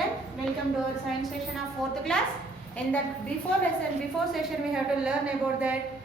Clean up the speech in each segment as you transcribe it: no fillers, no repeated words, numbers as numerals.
children, welcome to our science session of 4th class. In the before session we have to learn about that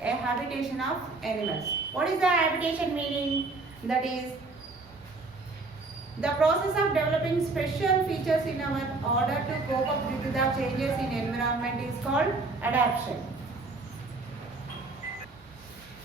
a habitation of animals. What is the habitation meaning? That is the process of developing special features in our order to cope up with the changes in environment is called adaptation.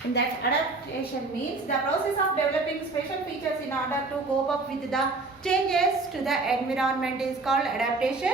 In that adaptation means the process of developing special features in order to cope up with the changes to the environment is called adaptation.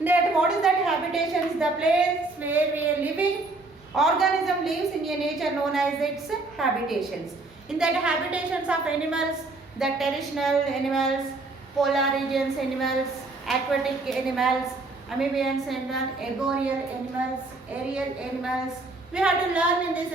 That what is that habitations? The place where a living organism lives in a nature known as its habitations. In that habitations of animals, the terrestrial animals, polar regions animals, aquatic animals, amphibians animals, arboreal animals, aerial animals. We have to learn in this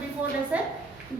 before lesson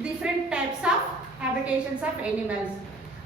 different types of habitations of animals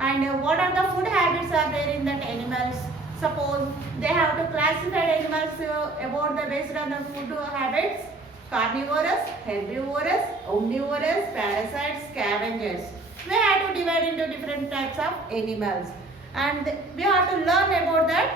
and what are the food habits are there in that animals. Suppose they have to classify animals about the based on the food habits: carnivorous, herbivorous, omnivorous, parasites, scavengers. We have to divide into different types of animals and we have to learn about that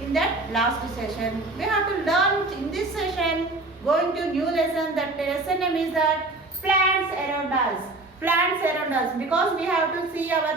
in that last session. We have to learn in this session. Going to new lesson, that lesson name is that plants around us. Plants around us, because we have to see our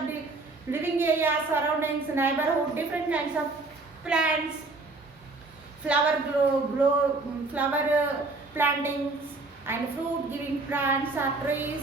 living area, surroundings, neighborhood, different kinds of plants, flower plantings and fruit giving plants or trees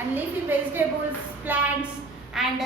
and leafy vegetables plants and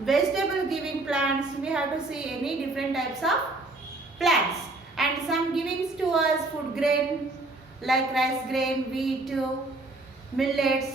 vegetable giving plants. We have to see any different types of plants and some givings to us food grain like rice grain, wheat, millets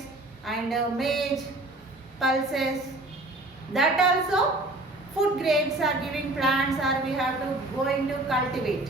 and maize, pulses. That also food grains are giving plants or we have to going to cultivate.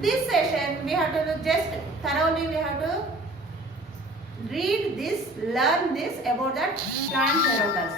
This session we have to just thoroughly we have to read this, learn this about that plants around us.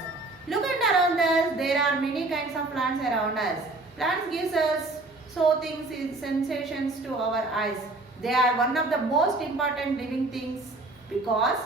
Look at around us, there are many kinds of plants around us. Plants gives us soothing sensations to our eyes. They are one of the most important living things because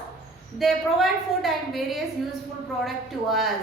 they provide food and various useful products to us.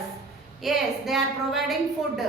Yes, they are providing food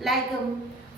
like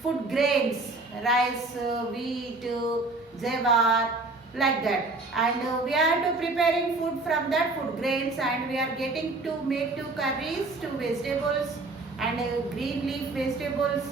food grains, rice, wheat, jawar, like that. And we are to preparing food from that food grains and we are getting to make two curries, two vegetables and green leaf vegetables.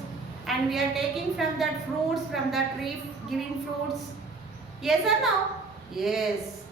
And we are taking from that fruits, from that tree giving fruits. Yes or no? Yes.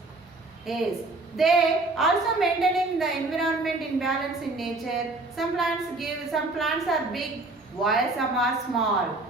Yes. They also maintaining the environment in balance in nature. Some plants are big while some are small.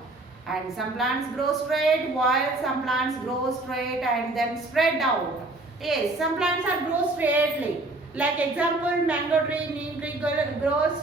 And some plants grow straight while some plants grow straight and then spread out. Yes, some plants are grow straightly. Like example, mango tree, neem tree grows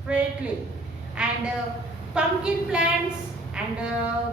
straightly. And pumpkin plants and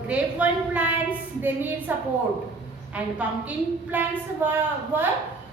grapevine plants, they need support. And pumpkin plants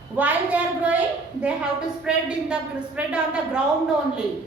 while they are growing, they have to spread on the ground only.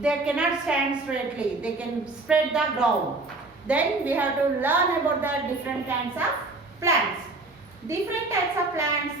They cannot stand straightly. They can spread the ground. Then we have to learn about the different kinds of plants. Different types of plants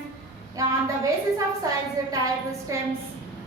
on the basis of size, type, stems,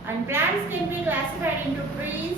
and plants can be classified into trees,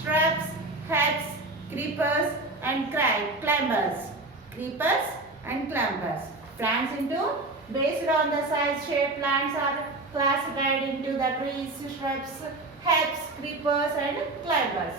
shrubs, herbs, creepers and climbers. Creepers and climbers. Plants into based on the size, shape, plants are classified into the trees, shrubs, herbs, creepers and climbers.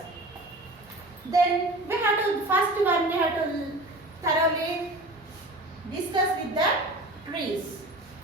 Then we have to first one we have to thoroughly discuss with the trees.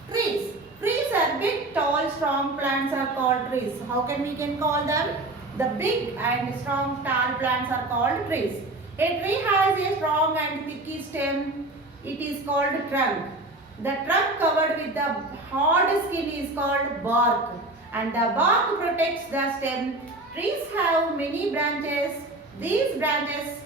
Trees are big, tall, strong plants are called trees. How can we call them? The big and strong tall plants are called trees. A tree has a strong and thick stem. It is called trunk. The trunk covered with the hard skin is called bark. And the bark protects the stem. Trees have many branches. These branches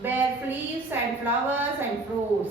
bear leaves and flowers and fruits.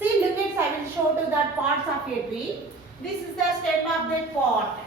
See, look at, I will show to that parts of a tree. This is the stem of the pot.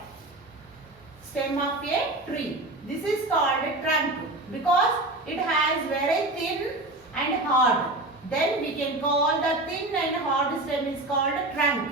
Stem of a tree. This is called a trunk because it has very thin and hard. Then we can call the thin and hard stem is called a trunk.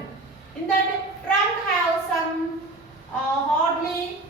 In that trunk have some hardly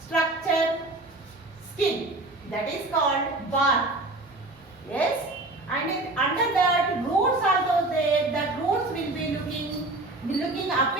structured skin, that is called bark. Yes.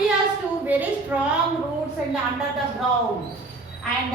appears to very strong roots and under the ground, and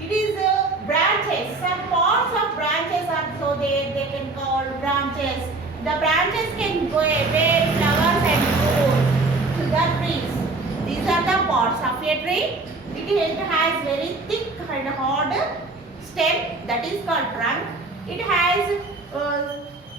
it is branches. Some parts of branches are so they can call branches. The branches can bear flowers and fruit to the trees. These are the parts of a tree. It has very thick and hard stem, that is called trunk. It has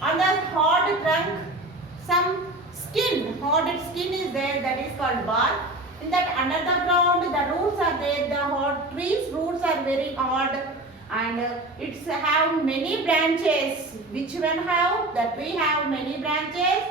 on the hard trunk some skin, hard skin is there, that is called bark. In that under the ground the roots are there, the hard trees roots are very hard, and it's have many branches. Which one have? The tree have many branches,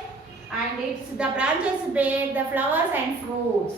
and it's the branches bear the flowers and fruits.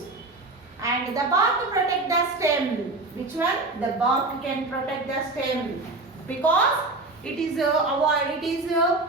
And the bark protect the stem. Which one? The bark can protect the stem because it is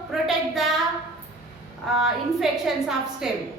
protect the infections of stem.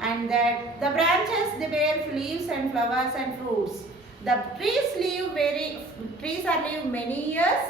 And that the branches they bear leaves and flowers and fruits. The trees are live many years.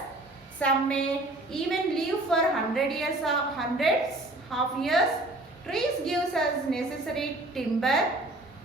Some may even live for 100 years or hundreds of years. Trees gives us necessary timber.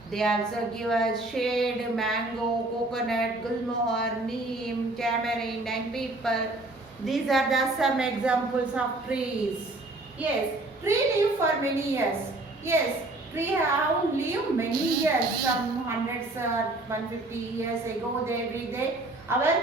They also give us shade, mango, coconut, gulmohar, neem, tamarind and peepal. These are the some examples of trees. Yes, tree live for many years. Yes, tree have lived many years, some hundreds or 150 years ago they our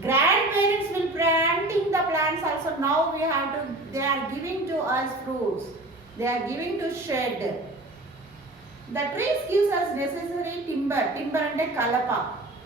grandparents will planting the plants also. Now they are giving to us fruits. They are giving to shed. The trees gives us necessary timber and kalapa.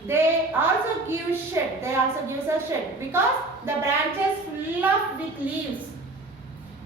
They also give shed. They also gives us shed because the branches full of with leaves.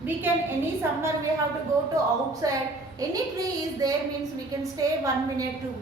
We can any summer we have to go to outside. Any tree is there means we can stay 1 minute to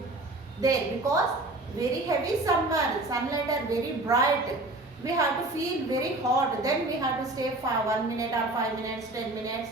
there because very heavy summer, sunlight are very bright. We have to feel very hot. Then we have to stay for 1 minute or 5 minutes, 10 minutes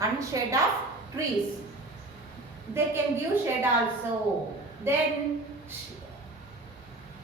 under shade of trees. They can give shade also. Then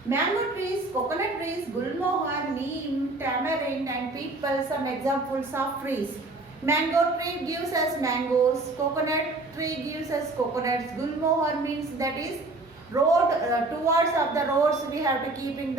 mango trees, coconut trees, gulmohar, neem, tamarind and peepal, some examples of trees. Mango tree gives us mangoes, coconut tree gives us coconuts, gulmohar means that is road towards of the roads we have to keeping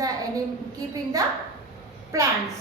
the plants.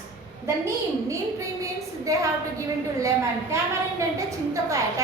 The neem tree means they have to give into lemon. Tamarind and chintakaya,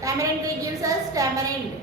tamarind tree gives us tamarind.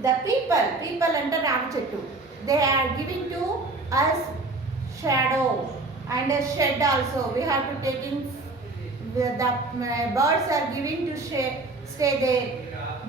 The people and the ramchettu, they are giving to us shadow and a shed also. We have to take in the birds are giving to stay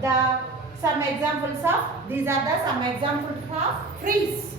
there. Some examples of these are the some examples of trees.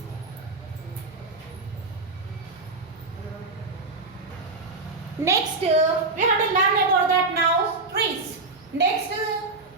Next we have to learn about that now trees. Next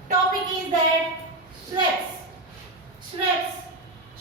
topic is that shrubs.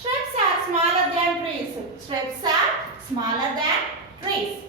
Shrubs are smaller than trees. Shrubs are smaller than trees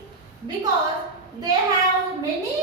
because they have many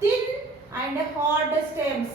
thin and hard stems.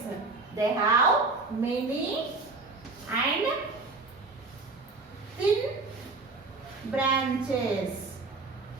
They have many and thin branches.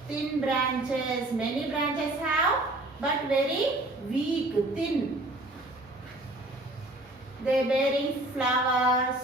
Thin branches. Many branches have but very weak, thin. They bearing flowers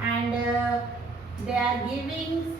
and they are giving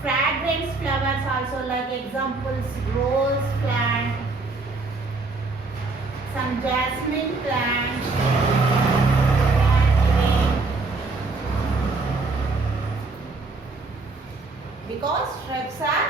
fragrance flowers also, like examples rose plant, some jasmine plant, because shrubs are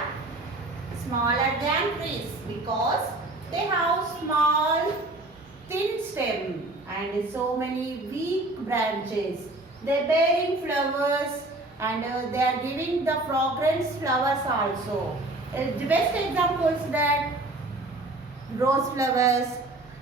smaller than trees because they have small thin stem and so many weak branches. They are bearing flowers and they are giving the fragrance flowers also. The best examples that rose flowers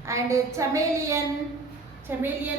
and chameleon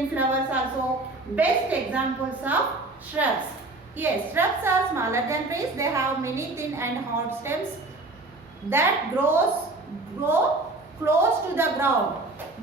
flowers also best examples of shrubs. Yes, shrubs are smaller than trees. They have many thin and hard stems that grow close to the ground.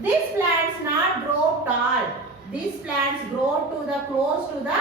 These plants not grow tall. These plants grow close to the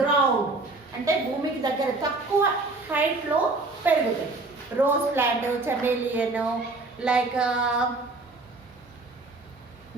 ground. అంటే భూమికి దగ్గర తక్కువ height లో పెరుగుతాయి. Rose plant, చమేలియన్, like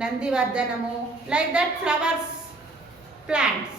నందివర్ధనము, like that flowers plants.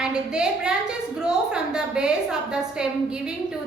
And their branches grow from the base of the stem, giving to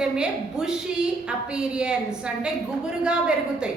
them a bushy appearance. అంటే గుబురుగా పెరుగుతాయి.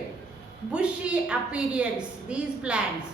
Bushy appearance, these plants.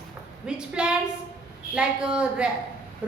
Which plants? Like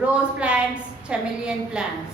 rose plants, chameleon plants.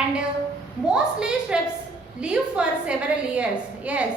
And mostly shrubs live for several years. Yes,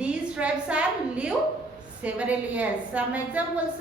these shrubs live several years. Some examples,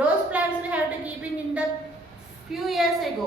rose plants we have to keeping in the few years ago.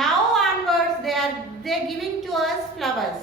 Now onwards they are giving to us flowers.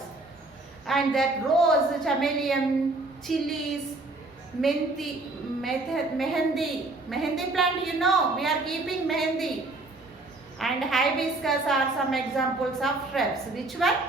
And that rose, chameleon, chilies, mehendi plant, you know, we are keeping mehendi. And hibiscus are some examples of shrubs. Which one?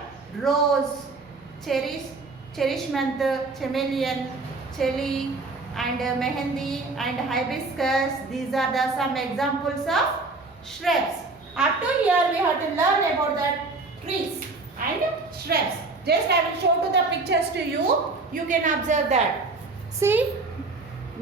Rose, cherishmant, chameleon, chili, and mehendi and hibiscus. These are some examples of shrubs. Up to here we have to learn about the trees and shrubs. Just I will show to the pictures to you. You can observe that. See,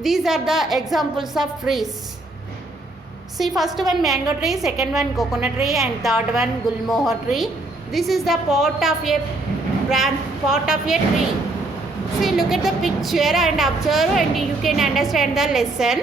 these are the examples of trees. See, first one mango tree, second one coconut tree, and third one gulmohar tree. This is the part of a tree. See, look at the picture and observe, and you can understand the lesson.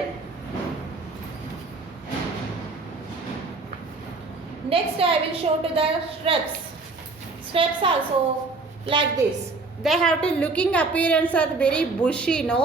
Next I will show to the shrubs. Shrubs also like this. They have to looking appearance are very bushy, no?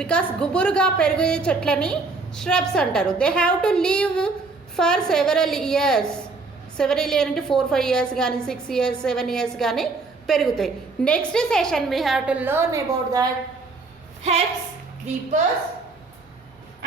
Because guburuga perige chetlani shrubs antaru. They have to live for several years. Several years into 4-5 years gaani, 6 years, 7 years gaani perugutayi. Next session we have to learn about that herbs, creepers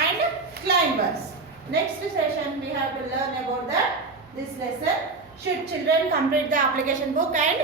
and climbers. Next session we have to learn about that. This lesson should children complete the application book and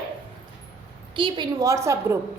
keep in WhatsApp group.